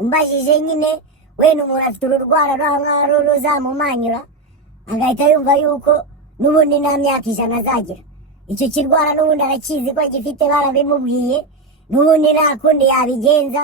umbajije nyine wenda umuntu afite ururwara ruzamumanyura agahita yumva yuko n'ubundi nta myaka 100 azagira. Icyo kirwara n'ubundi arakizi ko gifite barabimubwiye, n'ubundi nta kundi yabigenza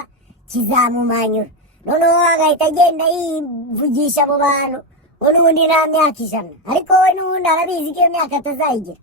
kizamumanyura. Noneho agahita agenda yivugisha abo bantu ngo n'ubundi nta myaka 100, ariko we n'ubundi arabizi ko iyo myaka atazayigira.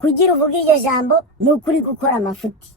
Kugira uvuga iryo jambo ni ukuri gukora amafuti.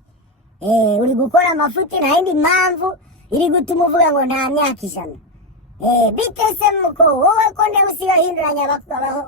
Uri gukora amafuti nta yindi mpamvu iri gutuma uvuga ngo nta myaka 100. Bitese muko wowe ko ndeba usiga hinduranya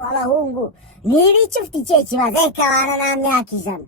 abahungu niba icyo ufite ikihe kibazo ekabana nta myaka 100.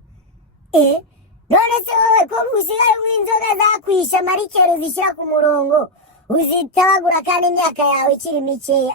None se wowe ko usigaye w'inzoga zakwisha marikero zishyira ku murongo uzitabagura kandi imyaka yawe ikiri mikeya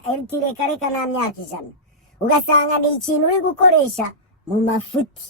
reka nta myaka 100, ugasanga ni ikintu uri gukoresha mu mafuti.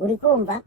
Uri kumva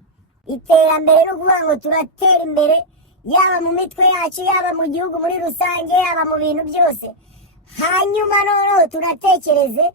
iterambere no kuvuga ngo turatera imbere yaba mu mitwe yacu yaba mu gihugu muri rusange yaba mu bintu byose, hanyuma noneho turatekereze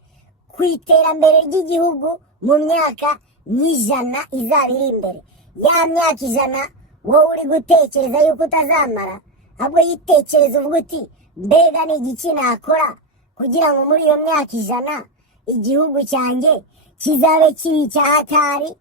ku iterambere ry'igihugu mu myaka 100 izaba iri imbere. Ya myaka 100 wowe uri gutekereza yuko utazamara, ahubwo yitekereza uvuga uti mbega ni igiki nakora kugira ngo muri iyo myaka 100 igihugu cyanjye kizabe kiri cyahatari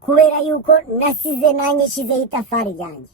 kubera yuko nasize nanjye shizeho itafari ryanjye.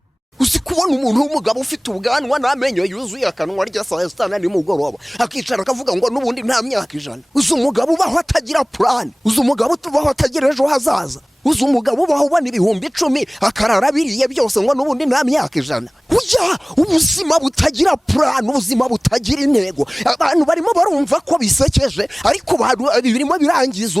Uzi kubona umuntu w'umugabo ufite ubwanwa n'amenyo yuzuye akanwa rya saa sita nimugoroba akicara akavuga ngo n'ubundi nta myaka 100. Uzi umugabo ubaho atagira plan, uzi umugabo tubaho atagira ejo hazaza, uzi umugabo ubaho ubona 10,000 akarara biriye byose ngo n'ubundi nta myaka 100. Ujya ubuzima butagira plan, ubuzima butagira intego. Abantu barimo barumva ko bisekeje, ariko birimo birangiza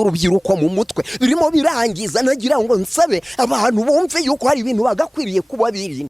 urubyiruko mu mutwe, birimo birangiza. Nagira ngo nsabe abantu bumve yuko hari ibintu bagakwiriye kuba biri.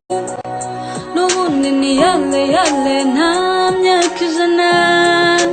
N'ubundi ni yale nta myaka 100.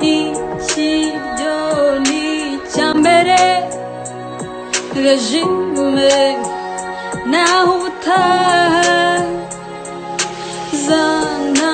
Ikiryo ni icyambere regime naho ubutaha zana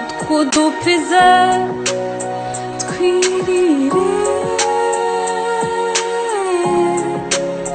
utwudupiza twirire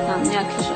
nta myaka 100.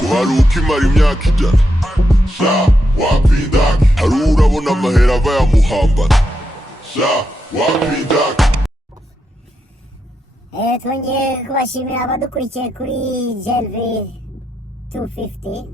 Guharuka imara imyaka 100 sha wapindaka hari urabona amahera ava yamuhambana sha wapindaka. Twongeye kubashimira abadukurikiye kuri GLV 250.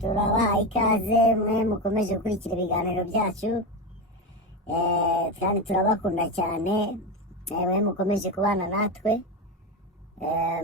Turabaha ikaze mwe mukomeje gukurikira ibiganiro byacu, kandi turabakunda cyane. Mwe mukomeje kubana natwe,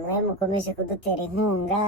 mwe mukomeje kudutera inkunga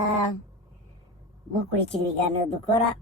mukurikira ibiganiro dukora.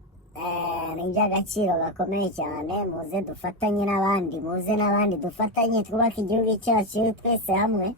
Ni iby'agaciro gakomeye cyane. Muze dufatanye n'abandi, dufatanye twubaka igihugu cyacu twese hamwe,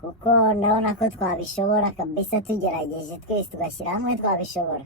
kuko ndabona ko twabishobora kabisa. Tugerageje twese tugashyira hamwe twabishobora.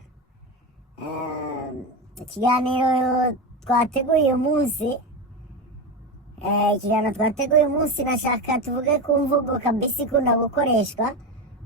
Ikiganiro twateguye uyu munsi nashaka tuvuge ku mvugo kabisa ikunda gukoreshwa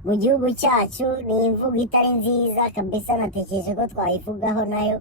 mu gihugu cyacu. Ni imvugo itari nziza kabisa, natekereje ko twayivugaho nayo.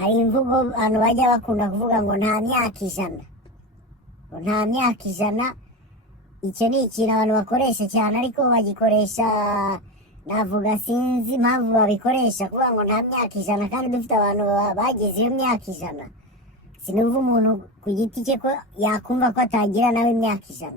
Hari imvugo abantu bajya bakunda kuvuga ngo nta myaka 100, nta myaka 100. Icyo ni ikintu abantu bakoresha cyane, ariko bagikoresha navuga sinzi impamvu babikoresha kuvuga ngo nta myaka 100, kandi dufite abantu bagize iyo myaka 100. Sinumva umuntu ku giti cye ko yakumva ko atagira nawe imyaka 100.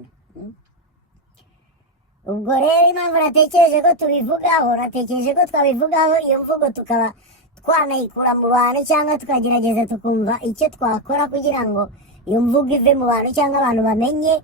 Ubwo rero impamvu natekereje ko twabivugaho iyo mvugo tukaba twanayikura mu bantu, cyangwa tukagerageza tukumva icyo twakora kugira ngo iyo mvugo ive mu bantu, cyangwa abantu bamenye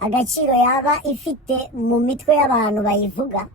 agaciro yaba ifite mu mitwe y'abantu bayivuga.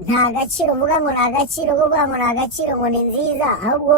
Nta gaciro uvuga ngo nta gaciro, kuvuga ngo nta gaciro ngo ni nziza, ahubwo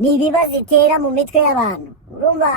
ni ibibazo itera mu mitwe y'abantu. Urumva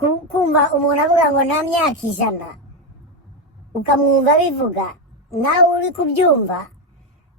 kumva umuntu avuga ngo nta myaka 100 ukamwumva bivuga nawe uri kubyumva,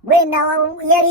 wenda yari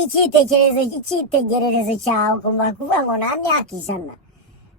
icyitegererezo cyawe ukumva kuvuga ngo nta myaka 100.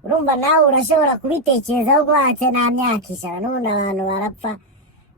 Urumva nawe urashobora kubitekerezaho ko hatse nta myaka 100. N'ubundi abantu barapfa,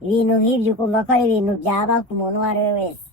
ibintu nk'ibyo ukumva ko ari ibintu byaba ku muntu uwo ari we wese.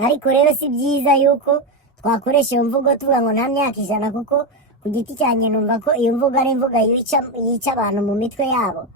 Ariko rero si byiza yuko twakoresha iyo mvugo tuvuga ngo nta myaka 100, kuko ku giti cyanjye numva ko iyo mvugo ari imvugo yica abantu mu mitwe yabo,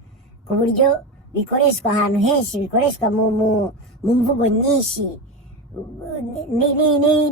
ku buryo bikoreshwa ahantu henshi, bikoreshwa mu mvugo nyinshi.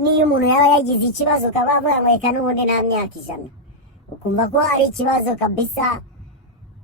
niyo umuntu yaba yagize ikibazo ukaba wavuga ngo reka n'ubundi nta myaka 100 ukumva ko ari ikibazo kabisa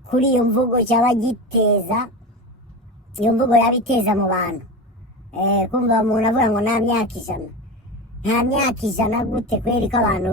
kuri iyo mvugo cyaba giteza iyo mvugo yabiteza mu bantu kumva umuntu avuga ngo nta myaka 100 nta myaka 100 gute kweri ko abantu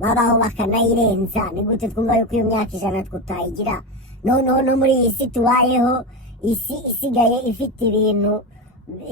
babaho bakanayirenza ni gute twumva yuko iyo myaka 100 tutayigira no muri iyi si tubayeho isi isigaye ifite ibintu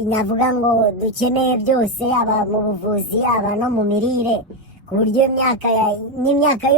navuga ngo dukeneye byose yaba mu buvuzi yaba no mu mirire ku buryo n'imyaka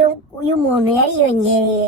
y'umuntu yariyongereye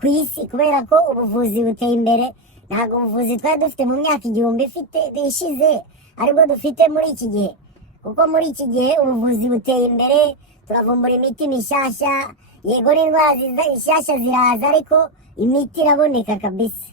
ku isi kubera ko ubuvuzi buteye imbere ntabwo ubuvuzi twari dufite mu myaka 1000 ishize aribwo dufite muri iki gihe kuko muri iki gihe ubuvuzi buteye imbere turavumbura imiti mishyashya yego n'indwara zishyashya ziraza ariko imiti iraboneka kabisa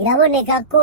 iraboneka ko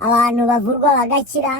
abantu bavurwa bagakira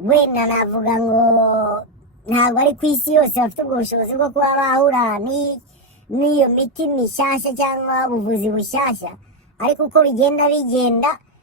wenda navuga ngo ntabwo ari ku isi yose bafite ubwo bushobozi bwo kuba bahura n'iyo miti mishyashya cyangwa ubuvuzi bushyashya ariko uko bigenda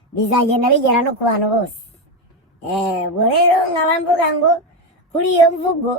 bizagenda bigera no ku bantu bose ubwo rero nkaba mvuga ngo kuri iyo mvugo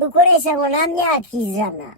dukoresha ngo nta myaka 100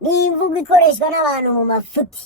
ni imvugo ikoreshwa n'abantu mu mafuti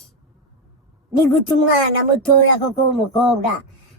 ni gute umwana mutoya koko w'umukobwa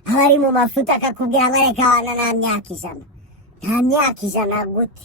aba ari mu mafuti akakubwira ngo reka abana nta myaka 100 nta myaka 100 gute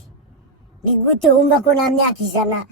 ni gute wumva ko nta myaka 100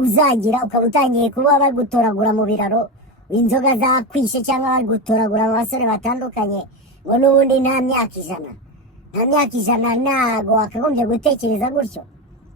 uzagira ukaba utangiye kuba bari gutoragura mu biraro inzoga zakwishe cyangwa bari gutoragura mu basore batandukanye ngo n'ubundi nta myaka 100 nta myaka 100 ntago wakagombye gutekereza gutyo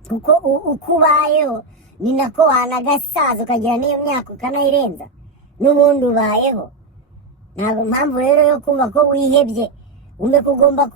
kuko uko ubayeho ni nako wanagasaza ukagira n'iyo myaka ukanayirenza n'ubundi ubayeho ntabwo mpamvu rero yo kumva ko wihebye umbe ko ugomba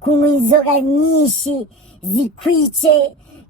kunywa inzoga nyinshi zikwice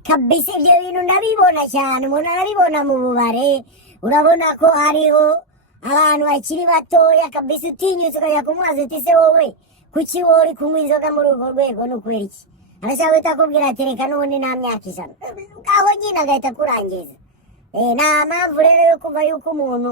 kabisa ibyo bintu ndabibona cyane umuntu arabibona mu bubare urabona ko hariho abantu bakiri batoya kabisa utinyutse ukajya kumubaza uti se wowe kuki wowe uri kunywa inzoga muri urwo rwego ni ukubera iki arashaka guhita akubwira ati reka n'ubundi nta myaka 100 aho nyine agahita akurangiza nta mpamvu rero yo kumva yuko umuntu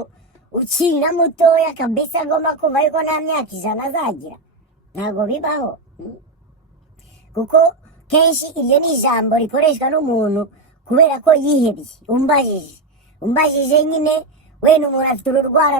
ukiri na mutoya kabisa agomba kumva yuko nta myaka 100 azagira ntabwo bibaho kuko kenshi iryo ni ijambo rikoreshwa n'umuntu kubera ko yihebye umbajije nyine wenda umuntu afite ururwara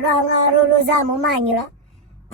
ruzamumanyura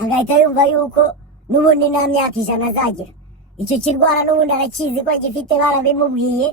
agahita yumva yuko n'ubundi nta myaka 100 azagira icyo kirwara n'ubundi arakizi ko gifite barabimubwiye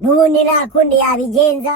n'ubundi nta kundi yabigenza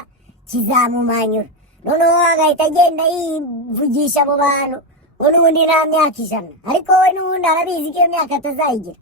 kizamumanyura noneho agahita agenda yivugisha mu bantu ngo n'ubundi nta myaka 100 ariko we n'ubundi arabizi ko iyo myaka atazayigira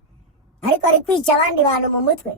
ariko ari kwica abandi bantu mu mutwe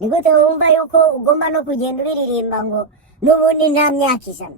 ni gute wumva yuko ugomba no kugenda ubiririmba ngo n'ubundi nta myaka 100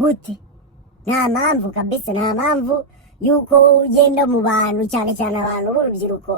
gute nta mpamvu kabisa nta mpamvu yuko ugenda mu bantu cyane cyane abantu b'urubyiruko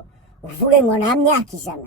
uvuge ngo nta myaka 100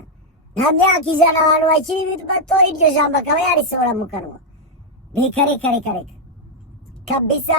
nta myaka 100 abantu bakiri bato iryo jambo akaba yarisohora mu kanwa reka kabisa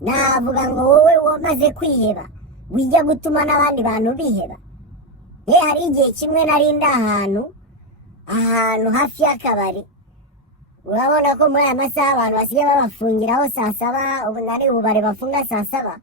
navuga ngo wowe wamaze kwiheba wijya gutuma n'abandi bantu biheba hari igihe kimwe narinda ahantu hafi y'akabari urabona ko muri aya masaha abantu basigaye babafungiraho saa 7 ubu nari ubare bafunga saa 7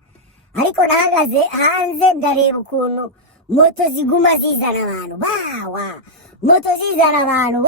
ariko nahagaze hanze ndareba ukuntu moto ziguma zizana abantu moto zizana abantu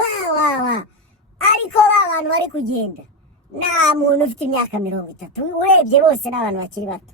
ariko abantu bari kugenda nta muntu ufite imyaka 30 urebye bose n'abantu bakiri bato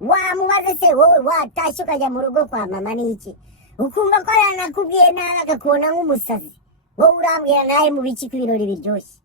wamubaze se wowe watashye ukajya mu rugo kwa mama n'iki ukumva ko yanakubwiye nawe akakubona nk'umusazi wowe urambwira nawe mu biki ko ibirori biryoshye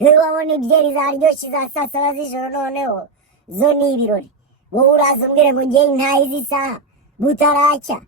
rero wabona ibyeri zaryoshye za saa 7 z'ijoro noneho zo ni ibirori wowe uraza umbwire ngo njye ntayizi isaha butaracya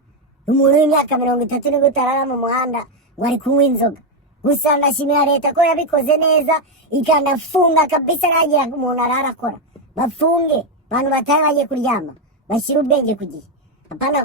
umuntu w'imyaka 30 ni gutarara mu muhanda ngo ari kunywa inzoga gusa ndashimira leta ko yabikoze neza ikanafunga kabisa nagira umuntu ararakora bafunge abantu batari bagiye kuryama bashyira ubwenge ku gihe apana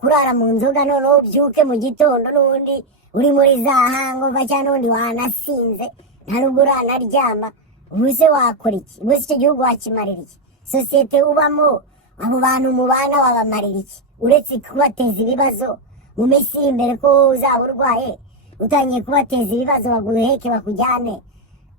kurara mu nzoga noneho ubyuke mu gitondo n'ubundi uri muri za hangover cyangwa n'ubundi wanasinze nta nubwo uranaryama ubu se wakora iki ubu se icyo gihugu wakimarira iki sosiyete ubamo abo bantu mubana wabamarira iki uretse kubateza ibibazo mu minsi y'imbere ko uzaba urwaye utangiye kubateza ibibazo baguheke bakujyane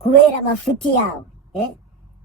kubera amafuti yawe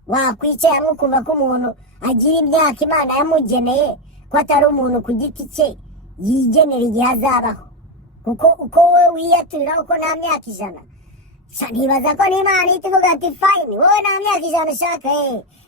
wakwicaye nkukumva ko umuntu agira imyaka Imana yamugeneye ko atari umuntu ku giti cye yigenera igihe azabaho, kuko uko wowe wiyaturira uko nta myaka 100 ntibaza ko n'Imana ihita ivuga ati fayini wowe nta myaka 100 ushaka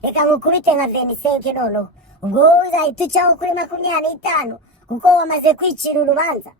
reka ngukubite nka 25 noneho, ubwo wowe uzahita ucaho kuri 25 kuko wamaze kwicira urubanza.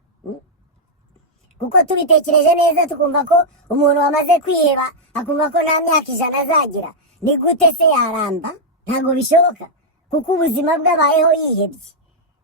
Kuko tubitekereje neza tukumva ko umuntu wamaze kwiheba akumva ko nta myaka 100 azagira, ni gute se yaramba? Ntabwo bishoboka, kuko ubuzima bwabayeho yihebye.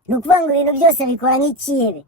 Ni ukuvuga ngo ibintu byose bikora nk'ikihebe.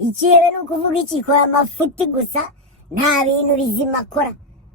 Ikihebe ni ukuvuga ikikora amafuti gusa, nta bintu bizima akora,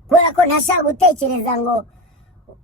kubera ko ntashaka gutekereza ngo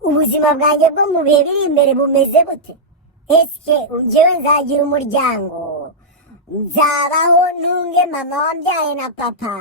ubuzima bwanjye bwo mu bihe biri imbere bumeze gute. Ese njyewe nzagira umuryango, nzabaho ntunge mama wambyaye na papa,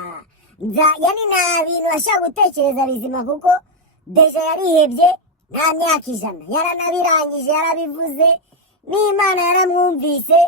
yani nta bintu ashaka gutekereza bizima, kuko deja yarihebye, nta myaka 100 yaranabirangije, yarabivuze n'Imana yaramwumvise,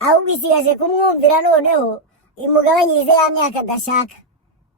ahubwo isigaje kumwumvira noneho imugabanyirize ya myaka adashaka.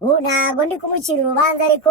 Ntabwo ndi kumucira urubanza, ariko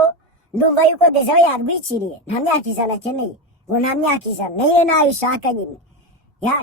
ndumva yuko deja we yarwiciriye, nta myaka 100 akeneye, ngo nta myaka 100 nayo nayo ushaka nyine.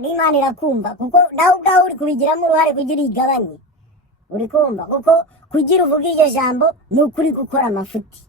n'Imana irakumva, kuko nawe ubwawe uri kubigiramo uruhare kugira igabanye, uri kumva, kuko kugira uvuga iryo jambo ni ukuri gukora amafuti.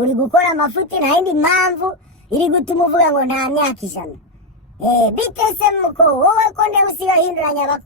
Uri gukora amafuti, nta yindi mpamvu iri gutuma uvuga ngo nta myaka 100. Bitese muko wowe ko nde usiga hinduranya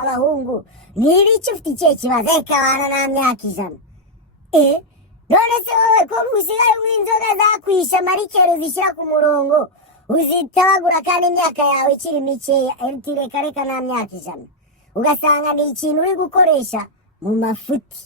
abahungu, n'ibiki ufite ikihe kibazo? Reka bana nta myaka 100. None se wowe ko usigaye w'inzoga zakwisha marikero zishyira ku murongo uzitabagura, kandi imyaka yawe ikiri mikeya, reka nta myaka 100, ugasanga ni ikintu uri gukoresha mu mafuti,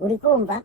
uri kumva?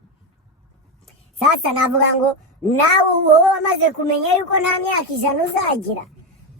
Sasa navuga ngo nawe wowe wamaze kumenya yuko nta myaka 100 uzagira,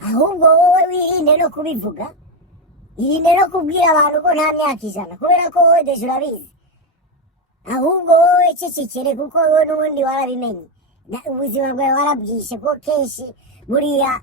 ahubwo wowe wirinde no kubivuga, irinde no kubwira abantu ko nta myaka 100, kubera ko wowe deje urabizi. Ahubwo wowe cecekere, kuko wowe n'ubundi warabimenye, ubuzima bwawe warabwishe, ko kenshi buriya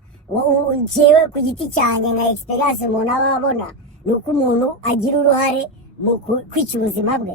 njyewe ku giti cyanjye nka experience umuntu aba abona, ni uko umuntu agira uruhare mu kwica ubuzima bwe.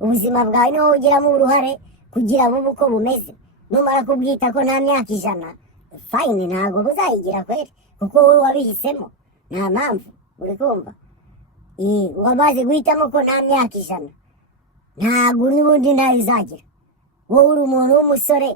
Ubuzima bwawe niho ugiramo uruhare kugira bube uko bumeze. Numara kubwita ko nta myaka 100, fayini ntabwo buzayigira kweri, kuko wowe wabihisemo, nta mpamvu, uri kumva? Wamaze guhitamo ko nta myaka 100, ntabwo n'ubundi ntayo uzagira. Wowe uri umuntu w'umusore,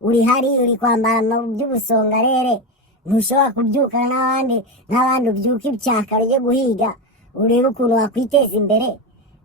uri hari, uri kwambara by'ubusongarere, ntushobora kubyukana n'abandi ubyuka icyaka ryo guhiga urebe ukuntu wakwiteza imbere.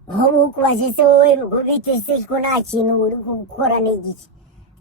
aho ukubaje se wowe ubite se ko nta kintu uri gukora n'igiki?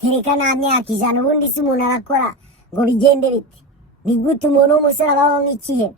Tereka nta myaka 100, ubundi se umuntu arakora ngo bigende bite? Ni gute umuntu w'umusore abaho nk'ikihe?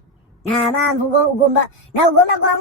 Nta mpamvu ugomba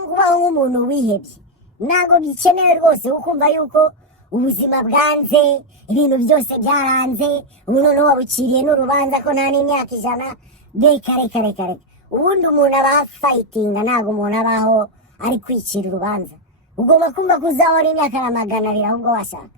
kubaho nk'umuntu wihebye. Ntabwo bikenewe rwose ukumva yuko ubuzima bwanze, ibintu byose byaranze, ubu noneho wabuciriye n'urubanza ko nta n'imyaka 100. Reka ubundi umuntu aba fightinga, ntabwo umuntu abaho ari kwicira urubanza. Ugomba kumva ko uzahora imyaka 200 ahubwo washaka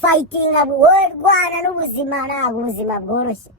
fightinga, wowe rwana n'ubuzima. Ntabwo ubuzima bworoshye,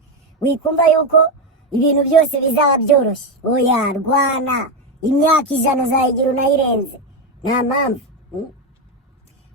wikumva yuko ibintu byose bizaba byoroshye. Oya, rwana, imyaka 100 uzayigira unayirenze, nta mpamvu.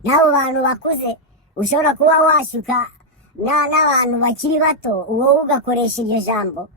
N'abo bantu bakuze ushobora kuba washuka n'abantu bakiri bato, wowe ugakoresha iryo jambo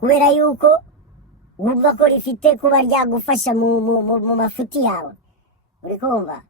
kubera yuko wumva ko rifite kuba ryagufasha mu mafuti yawe, uri kumva?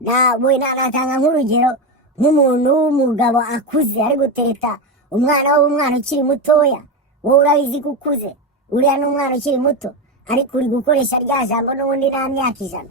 Natanga nk'urugero, nk'umuntu w'umugabo akuze ari gutereta umwana ukiri mutoya, wowe urabizi ko ukuze, uriya n'umwana ukiri muto, ariko uri gukoresha rya jambo n'ubundi nta myaka 100.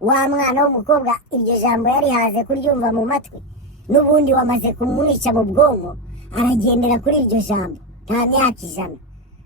Wa mwana w'umukobwa iryo jambo yarihaze kuryumva mu matwi, n'ubundi wamaze kumwica mu bwonko, aragendera kuri iryo jambo nta myaka 100.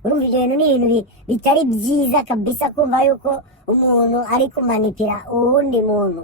Urumva ibyo bintu ni ibintu bitari byiza kabisa, kumva yuko umuntu ari kumanipira uwundi muntu,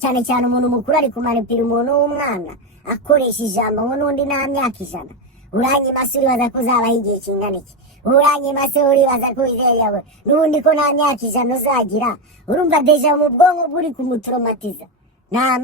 cyane cyane umuntu mukuru ari kumanipira umuntu w'umwana akoresha ijambo ngo n'undi nta myaka 100. Uranyima se uribaza ko uzabaho igihe kingana iki? Uranyima se uribaza ko yawe n'ubundi ko nta myaka 100 uzagira? Urumva deja mu bwonko buri kumutraumatiza. Nta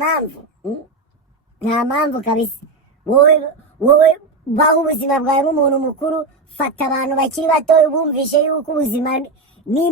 mpamvu kabisa. Wowe baho ubuzima bwawe nk'umuntu mukuru, fata abantu bakiri bato bumvishe yuko ubuzima ni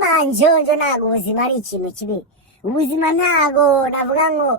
manjonjo, ntabwo ubuzima ari ikintu kibi. Ubuzima ntabwo navuga ngo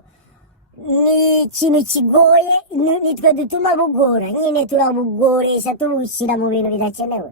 ni ikintu kigoye, nitwe dutuma bugora, nyine turabugoresha tubushyira mu bintu bidakenewe.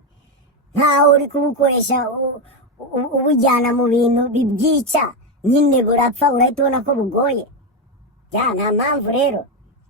Ntaho uri kubukoresha ubujyana mu bintu bibyica nyine burapfa, urahita ubona ko bugoye. Nta mpamvu rero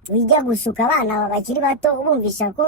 wijya gushuka abana bakiri bato ubumvisha ko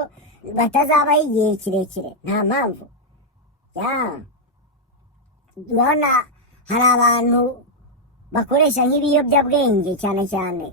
batazabaho igihe kirekire. Nta mpamvu. Urabona hari abantu bakoresha nk'ibiyobyabwenge cyane cyane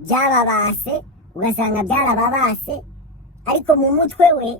byababase, ugasanga byarababase, ariko mu mutwe we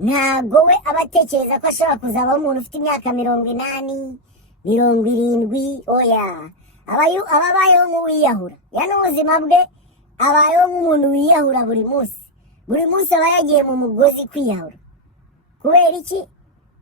ntago we aba atekereza ko ashobora kuzabaho umuntu ufite imyaka 80, 70. Oya, ababayeho nk'uwiyahura. n'ubuzima bwe abayeho nk'umuntu wiyahura buri munsi aba yagiye mu mugozi kwiyahura. Kubera iki?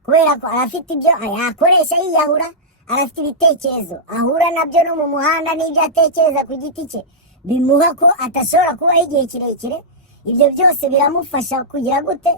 Kubera ko arafite ibyo yakoresha yiyahura, arafite ibitekerezo ahura nabyo no mu muhanda, n'ibyo atekereza ku giti cye bimuha ko atashobora kubaho igihe kirekire. Ibyo byose biramufasha kugira gute?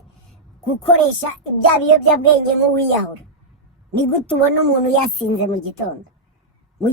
Gukoresha bya biyobyabwenge nk'uwiyahura. Ni gute ubona umuntu yasinze mu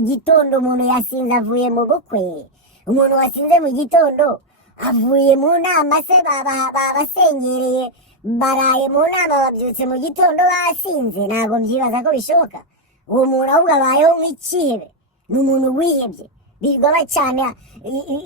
gitondo umuntu yasinze avuye mu bukwe, umuntu wasinze mu gitondo avuye mu nama se babasengereye, baraye mu nama, babyutse mu gitondo basinze. Ntabwo mbyibaza ko bishoboka. Uwo muntu ahubwo abayeho nk'ikihebe, ni umuntu wihebye. Birirwa bacana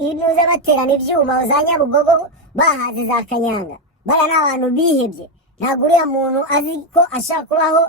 inuza baterana ibyuma za Nyabugogo bahaze za Kanyanga. Bara n'abantu bihebye. Ntabwo uriya muntu azi ko ashaka kubaho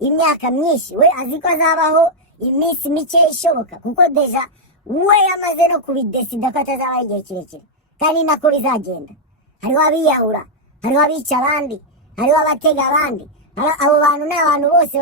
imyaka myinshi, we azi ko azabaho iminsi mike ishoboka, kuko deja we yamaze no kubidesida ko atazabaho igihe kirekire. Kandi nako bizagenda. Hariho abiyahura, hariho abica abandi, hariho abatega abandi. Abo bantu ni abantu bose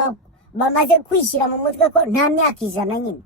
bamaze kwishyira mu mutwe ko nta myaka 100 nyine,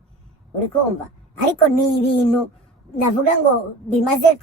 uri kumva. Ariko ni ibintu navuga ngo bimaze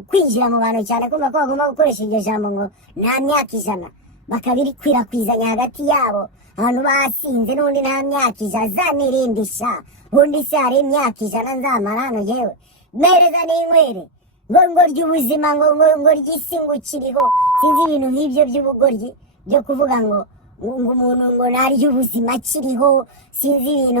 kwinjira mu bantu cyane, kumva ko bagomba gukoresha iryo jambo ngo nta myaka 100, bakabirikwirakwizanya hagati yabo. Abantu basinze n'undi nta myaka 100, zanirindisha undi se hari imyaka 100 nzamara hano yewe mereza n'inkwere ngo ry'ubuzima ngo ry'isi ngo kiriho. Sinzi ibintu nk'ibyo by'ubugoryi byo kuvuga ngo umuntu ngo naryo ubuzima kiriho. Sinzi ibintu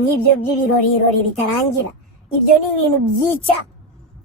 nk'ibyo by'ibirori bitarangira. Ibyo ni ibintu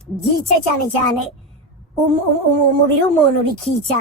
byica cyane cyane umubiri w'umuntu, bikica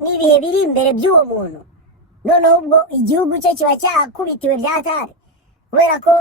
n'ibihe biri imbere by'uwo muntu. Noneho ubwo igihugu cye kiba cyakubitiwe byatari, kubera ko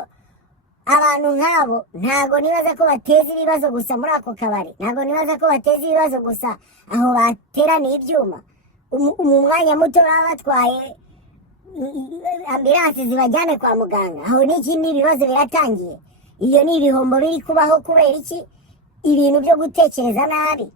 abantu nk'abo ntago nibaza ko bateza ibibazo gusa muri ako kabari, ntago nibaza ko bateza ibibazo gusa aho bateraniye ibyuma. Mu mwanya muto baba batwaye ambilansi zibajyane kwa muganga, aho n'ikindi ibibazo biratangiye. Iyo ni ibihombo biri kubaho. Kubera iki? Ibintu byo gutekereza nabi.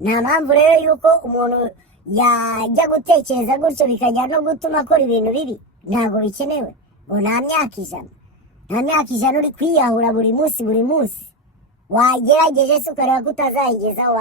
Nta mpamvu rero yuko umuntu yajya gutekereza gutyo bikajya no gutuma akora ibintu bibi. Ntabwo bikenewe. Ngo nta myaka 100, nta myaka 100 uri kwiyahura buri munsi. Wagerageje se ukareba ko utazayigezaho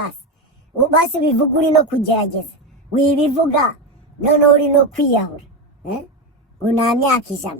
basi bivuga uri no kugerageza, wibivuga noneho uri no kwiyahura. Ngo nta myaka 100,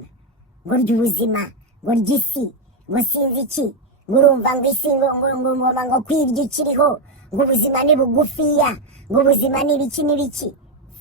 ngo ry'ubuzima, ngo ry'isi, ngo sinzi iki, ngo urumva ngo isi ngo kwirya ikiriho, ngo ubuzima ni bugufiya, ngo ubuzima ni ibiki.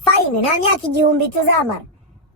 Fine, nta myaka 1000 tuzamara.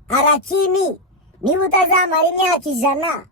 Arakini niba utazamara imyaka 100,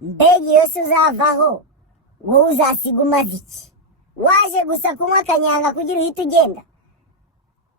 mbega iyo se uzavaho wowe uzasiga umaze iki? Waje gusa kunywa akanyanga kugira uhite ugenda?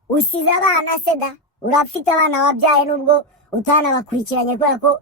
Usize abana se da? Urafite abana wabyaye nubwo utanabakurikiranye, kubera ko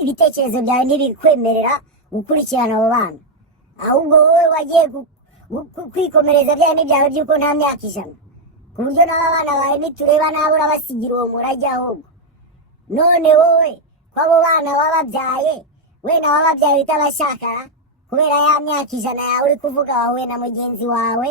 ibitekerezo byawe ntibikwemerera gukurikirana abo bana. Ahubwo wowe wagiye kwikomereza byawe n'ibyawe by'uko nta myaka 100, ku buryo n'abana bawe nitureba nabo urabasigira uwo murage. Ahubwo none wowe ko abo bana wababyaye, wenda wababyaye utabashaka kubera ya myaka 100 yawe uri kuvuga wawe na mugenzi wawe,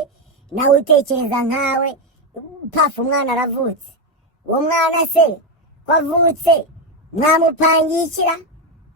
nawe utekereza nkawe. Pafu umwana aravutse, uwo mwana se ko avutse mwamupangikira?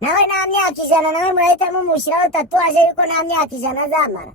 Nawe nta myaka 100, nawe murahita mumushyiraho tatuwaje yuko nta myaka 100 azamara.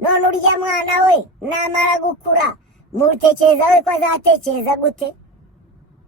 None urya mwana we namara gukura mutekereza we ko azatekereza gute?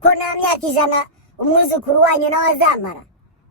Ko nta myaka 100 umwuzukuru wanyu nawe azamara?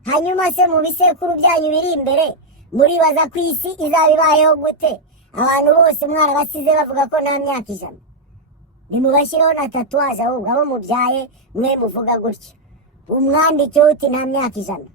Hanyuma se mu bisekuru byanyu biri imbere muribaza ko isi izabibayeho gute? Abantu bose mwarabasize bavuga ko nta myaka 100. Nimubashyiraho na tatuwaje ahubwo abo mubyaye mwe muvuga gutyo. Umwandike uti nta myaka 100,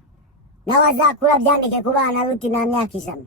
nawe azakura byandike ku bana uti nta myaka 100.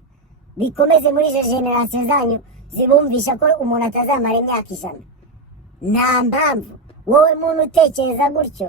Bikomeze muri izo generasiyo zanyu zibumvisha ko umuntu atazamara imyaka 100. Nta mpamvu. wowe muntu utekereza gutyo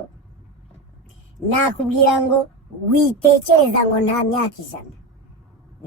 nakubwira ngo witekereza ngo nta myaka 100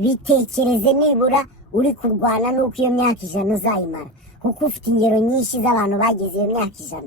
bitekereze nibura uri kurwana nuko iyo myaka 100 uzayimara kuko ufite ingero nyinshi z'abantu bagize iyo myaka 100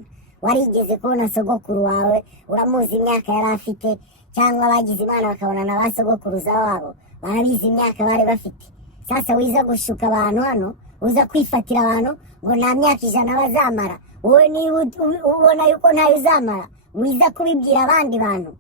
warigeze kubona sogokuru wawe uramuzi imyaka yari afite cyangwa bagize imana bakabona na basogokuruza wabo barabizi imyaka bari bafite sasa wiza gushuka abantu hano uza kwifatira abantu ngo nta myaka 100 bazamara wowe niba ubona yuko ntayo uzamara wiza kubibwira abandi bantu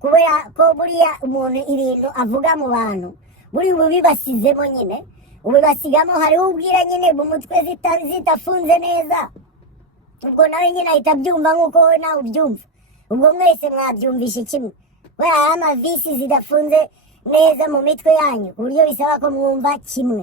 kubera ko buriya umuntu ibintu avuga mu bantu buri bubibasizemo nyine ubibasigamo hariho ubwira nyine mu mutwe zitafunze neza ubwo nawe nyine ahita abyumva nk'uko wowe nawe ubyumva ubwo mwese mwabyumvishe kimwe wera amavisi zidafunze neza mu mitwe yanyu ku buryo bisaba ko mwumva kimwe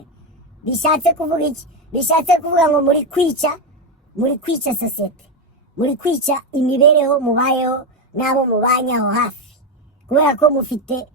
bishatse kuvuga iki bishatse kuvuga ngo muri kwica sosiyete muri kwica imibereho mubayeho n'abo mubanyaho hafi kubera ko mufite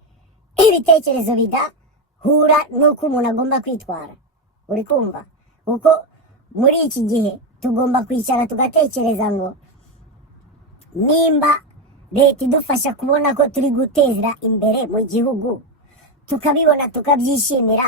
ibitekerezo bidahura n'uko umuntu agomba kwitwara uri kumva kuko muri iki gihe tugomba kwicara tugatekereza ngo nimba leta idufasha kubona ko turi gutera imbere mu gihugu tukabibona tukabyishimira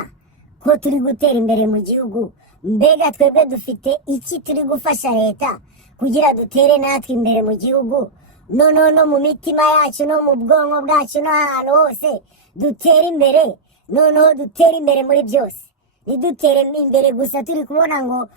ko turi gutera imbere mu gihugu mbega twebwe dufite iki turi gufasha leta kugira dutere natwe imbere mu gihugu no mu mitima yacu no mu bwonko bwacu no ahantu hose dutere imbere noneho dutere imbere muri byose nidutere imbere gusa turi kubona ngo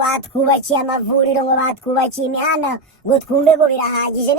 batwubakiye amavuriro ngo batwubakiye imihanda ngo twumve ngo birahagije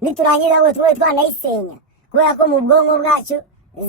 niturangiza ngo tube twanayisenya kubera ko mu bwonko bwacu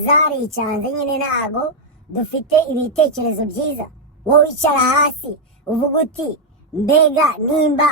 zaricanze nyine ntago dufite ibitekerezo byiza wowe wicara hasi uvuga uti mbega nimba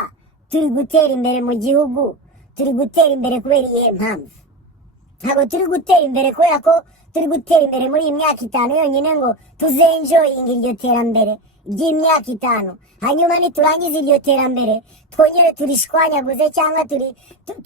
turi gutera imbere mu gihugu turi gutera imbere kubera iyihe mpamvu ntabwo turi gutera imbere kubera ko turi gutera imbere muri iyi myaka 5 yonyine ngo tuzenjoyinga iryo terambere ry'imyaka 5 hanyuma niturangiza iryo terambere twongere turishwanyaguze cyangwa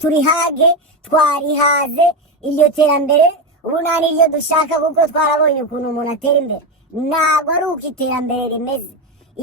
turihage twarihaze iryo terambere ubu nta n'iryo dushaka kuko twarabonye ukuntu umuntu atera imbere ntabwo ari uko iterambere rimeze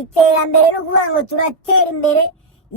iterambere ni ukuvuga ngo turatera imbere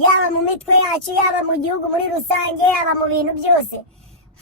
yaba mu mitwe yacu yaba mu gihugu muri rusange yaba mu bintu byose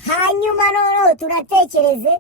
hanyuma noneho turatekereze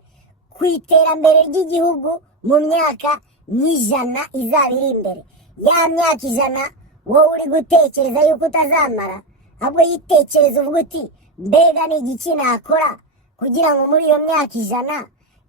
ku iterambere ry'igihugu mu myaka 100 izaba iri imbere ya myaka 100 wowe uri gutekereza yuko utazamara ahubwo yitekereza uvuga uti mbega ni igiki nakora kugira ngo muri iyo myaka 100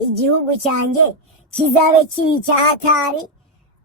igihugu cyanjye kizabe kiri cyahatari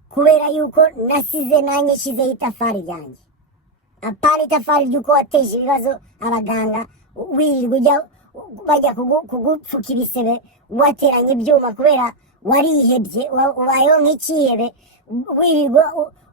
kubera yuko nasize nanjye shizeho itafari ryanjye apana itafari ry'uko wateje ibibazo abaganga wirirwa bajya kugupfuka ibisebe wateranye ibyuma kubera warihebye ubayeho nk'ikihebe wirirwa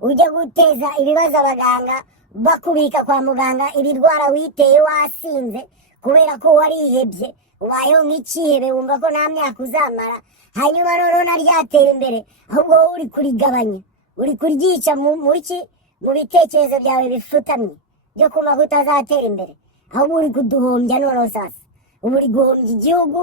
ujya guteza ibibazo abaganga bakubika kwa muganga ibirwara witeye wasinze kubera ko warihebye ubayeho nk'ikihebe wumva ko nta myaka uzamara hanyuma noneho naryatera imbere ahubwo wowe uri kurigabanya uri kuryica mu bitekerezo byawe bifutamye byo kumva ko utazatera imbere ahubwo uri kuduhombya noneho sasa ubu uri guhombya igihugu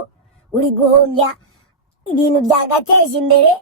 uri guhombya ibintu byagateje imbere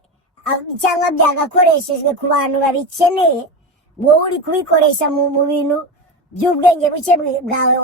cyangwa byagakoreshejwe ku bantu babikeneye wowe uri kubikoresha mu bintu by'ubwenge buke bwawe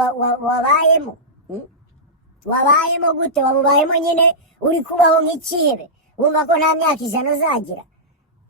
wabayemo gute wabubayemo nyine uri kubaho nk'ikihebe wumva ko nta myaka 100 uzagira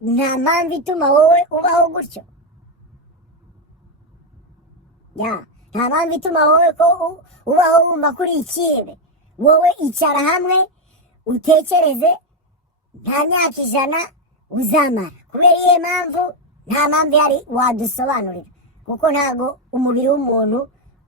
nta mpamvu ituma wowe ubaho gutyo nta mpamvu ituma wowe ko ubaho wumva kuri ikihebe wowe icara hamwe utekereze nta myaka 100 uzamara kubera iyo mpamvu nta mpamvu yari wadusobanurira kuko ntago umubiri w'umuntu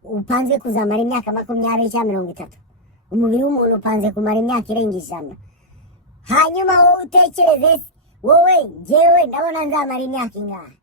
upanze kuzamara imyaka 20 cyangwa 30 umubiri w'umuntu upanze kumara imyaka irenga 100 hanyuma wowe utekereze wowe njyewe ndabona nzamara imyaka ingahe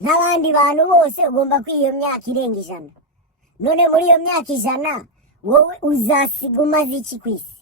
n'abandi bantu bose ugomba kwiyo myaka irenga 100 none muri iyo myaka 100 wowe uzasiga umaze iki ku isi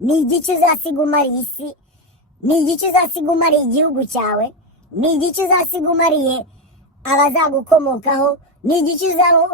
ni igiki uzasiga umariye isi ni igiki uzasiga umariye igihugu cyawe ni igiki uzasiga umariye abazagukomokaho ni igiki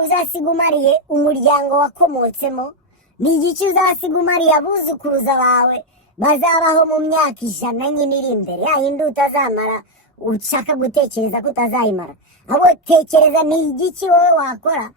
uzasiga umariye umuryango wakomotsemo ni igiki uzasiga umariye abuzukuruza bawe bazabaho mu myaka 100 nyine iri imbere yayindi utazamara ushaka gutekereza ko utazayimara abo tekereza ni igiki wowe wakora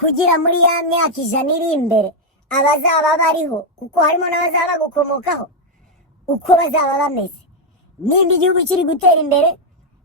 kugira muri ya myaka ijana iri imbere abazaba bariho, kuko harimo n'abazaba bagukomokaho, uko bazaba bameze. Nimba igihugu kiri gutera imbere,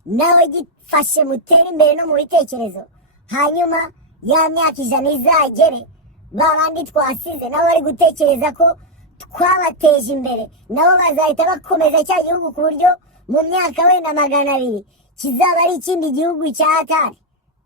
nawe gifashe mutere imbere no mu bitekerezo, hanyuma ya myaka ijana izagere, ba bandi twasize nabo bari gutekereza ko twabateje imbere, nabo bazahita bakomeza cya gihugu ku buryo mu myaka wenda 200 kizaba ari ikindi gihugu cya hatari.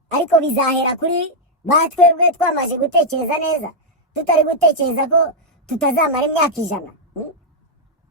Ariko bizahera kuri batwebwe twamaze gutekereza neza, tutari gutekereza ko tutazamara imyaka 100.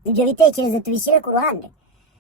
Ibyo bitekerezo tubishyire ku ruhande.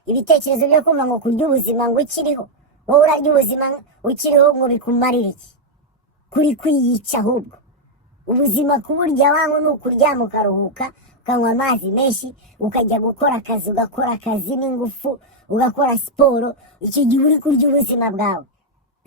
Ibitekerezo byo kumva ngo kurya ubuzima ngo ukiriho, wowe urarya ubuzima ukiriho ngo bikumarire iki? Kuri kwiyica ahubwo. Ubuzima kuburya wangu ni ukuryama ukaruhuka, ukanywa amazi menshi, ukajya gukora akazi, ugakora akazi n'ingufu, ugakora siporo. Icyo gihe uri kurya ubuzima bwawe.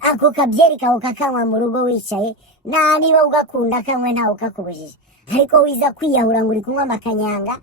Ako kabyeri kawe kakanywa mu rugo wicaye, nta niba ugakunda kamwe ntawe ukakubujije. Ariko wiza kwiyahura ngo uri kunywa amakanyanga,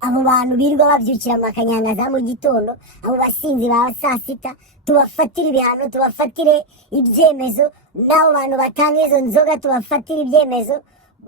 abo bantu birirwa babyukira amakanyanga za mu gitondo, abo basinzi ba saa sita, tubafatire ibihano, tubafatire ibyemezo, n'abo bantu batanga izo nzoga tubafatire ibyemezo.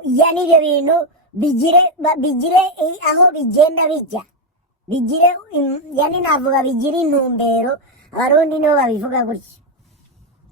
Yani ibyo bintu bigire aho bigenda bijya, bigire yani navuga bigire intumbero. Abarundi nibo babivuga gutya,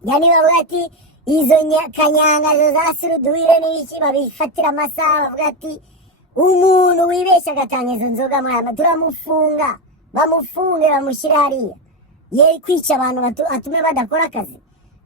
yani bavuga ati izo kanyanga zo za suruduwire n'iki babifatira amasaha, bavuga ati umuntu wibeshya agatanga izo nzoga muri turamufunga, bamufunge bamushyire hariya, ye kwica abantu atume badakora akazi.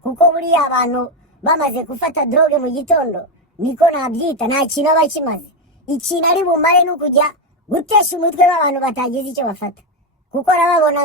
Kuko buriya abantu bamaze gufata droge mu gitondo, niko nabyita, nta kintu aba kimaze. Ikintu ari bumare ni ukujya gutesha umutwe w'abantu batagize icyo bafata, kuko arababona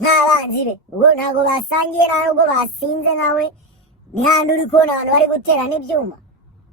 nk'abanzi be. Ubwo ntabwo basangiye, ntabwo basinze, nawe ni handi uri kubona abantu bari gutera n'ibyuma,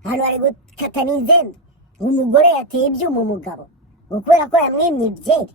abantu bari gukata n'inzembe. Umugore yateye ibyuma umugabo ngo kubera ko yamwimye ibyeri.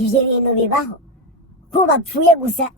Ibyo bintu bibaho, ko bapfuye gusa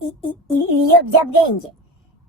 ibiyobyabwenge,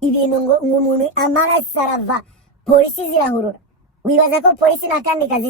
ibintu ngo umuntu amaraso arava, polisi zirahurura. Wibaza ko polisi nta kandi kazi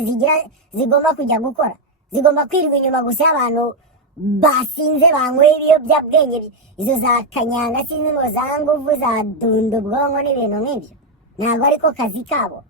zigomba kujya gukora? Zigomba kwirirwa inyuma gusa y'abantu basinze banyweye ibiyobyabwenge, izo za kanyanga sinzi ngo za nguvu za dunda ubwonko n'ibintu nk'ibyo. Ntabwo ariko kazi kabo,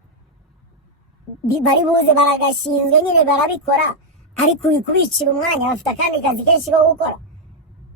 bari buze baragashinzwe nyine barabikora, ariko uri kubicira umwanya, bafite akandi kazi kenshi ko gukora.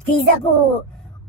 Twiza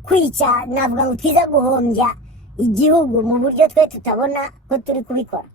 kwica, navuga ngo twiza guhombya igihugu mu buryo twe tutabona ko turi kubikora.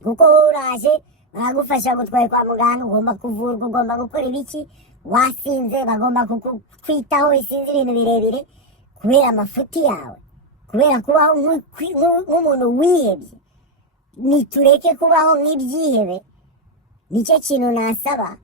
Kuko uraje baragufasha gutwaye kwa muganga, ugomba kuvurwa, ugomba gukora ibiki, wasinze bagomba kukwitaho, isinzi ibintu birebire kubera amafuti yawe, kubera kubaho nk'umuntu wihebye. Nitureke kubaho nk'ibyihebe, nicyo kintu nasaba.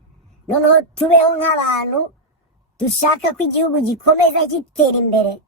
Noneho tubeho nk'abantu dushaka ko igihugu gikomeza gitera imbere,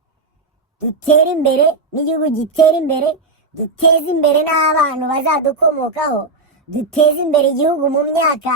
dutere imbere n'igihugu gitera imbere, duteze imbere n'abantu bazadukomokaho, duteze imbere igihugu mu myaka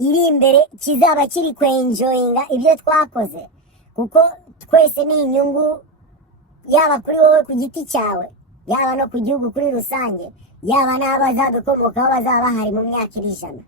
iri imbere kizaba kiri kwenjoyinga ibyo twakoze. Kuko twese ni inyungu, yaba kuri wowe ku giti cyawe, yaba no ku gihugu kuri rusange, yaba n'abazadukomokaho bazaba bahari mu myaka 100,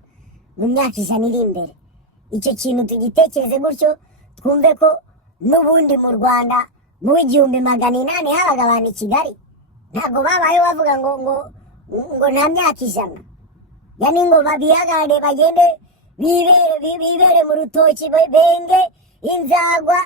mu myaka 100 iri imbere. Icyo kintu tugitekereze gutyo, twumve ko n'ubundi mu Rwanda mu 1800 habaga abantu i Kigali, ntabwo babaye bavuga ngo nta myaka 100. Yani ngo babihagarare bagende bibere mu rutoki benge inzagwa,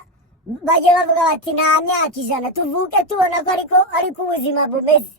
bajye bavuga bati nta myaka 100. Tuvuke tubona ko ariko ubuzima bumeze,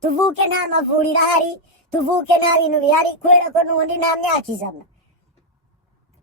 tuvuke nta mavuriro ahari, tuvuke nta bintu bihari, kubera ko n'ubundi nta myaka 100.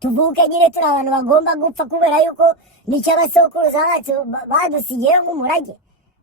Tuvuke nyine turi abantu bagomba gupfa, kubera yuko nicyo abasokuruza bacu badusigiye nk'umurage.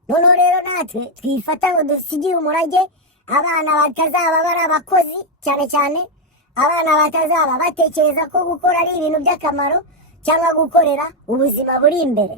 Noneho rero natwe twifata ngo dusigiye umurage abana batazaba bari abakozi, cyane cyane abana batazaba batekereza ko gukora ari ibintu by'akamaro cyangwa gukorera ubuzima buri imbere.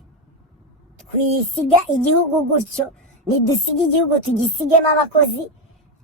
Twisiga igihugu gutyo, nidusiga igihugu tugisigemo abakozi,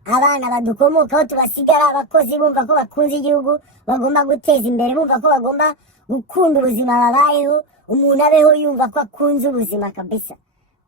abana badukomokaho tubasigara abakozi bumva ko bakunze igihugu, bagomba guteza imbere, bumva ko bagomba gukunda ubuzima babayeho. Umuntu abeho yumva ko akunze ubuzima kabisa,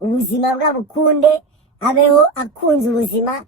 ubuzima bwabukunde, abeho akunze ubuzima,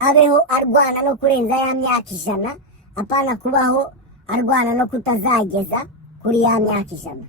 abeho arwana no kurenza ya myaka 100, apana kubaho arwana no kutazageza kuri ya myaka 100.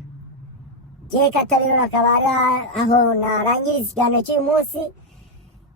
Reka tabiro akaba aho narangiriza ikiganiro cy'uyu munsi.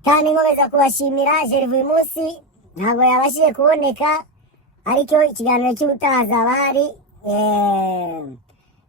kandi nkomeza kubashimira. Gervais uyu munsi ntabwo yabashije kuboneka, ariko ikiganiro cy'ubutaha hazaba hari.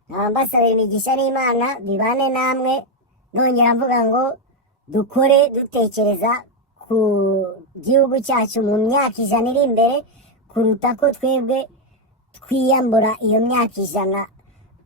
Mbasaba imigisha n'Imana bibane namwe, nongera mvuga ngo dukore dutekereza ku gihugu cyacu mu myaka 100 iri imbere, kuruta ko twebwe twiyambura iyo myaka 100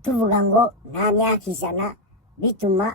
tuvuga ngo nta myaka 100, bituma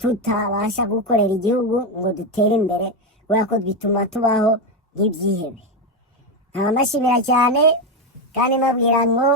tutabasha gukorera igihugu ngo dutere imbere, kubera ko bituma tubaho nk'ibyihebe. Nkabashimira cyane kandi mabwira ngo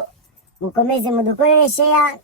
mukomeze mudukorere share,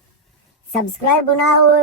subscribe nawe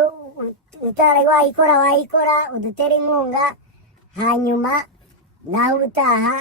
utari wayikora udutere inkunga, hanyuma nawe ubutaha.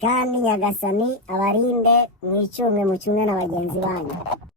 Kandi Nyagasani abarinde, mwicunge mucunge na bagenzi banyu.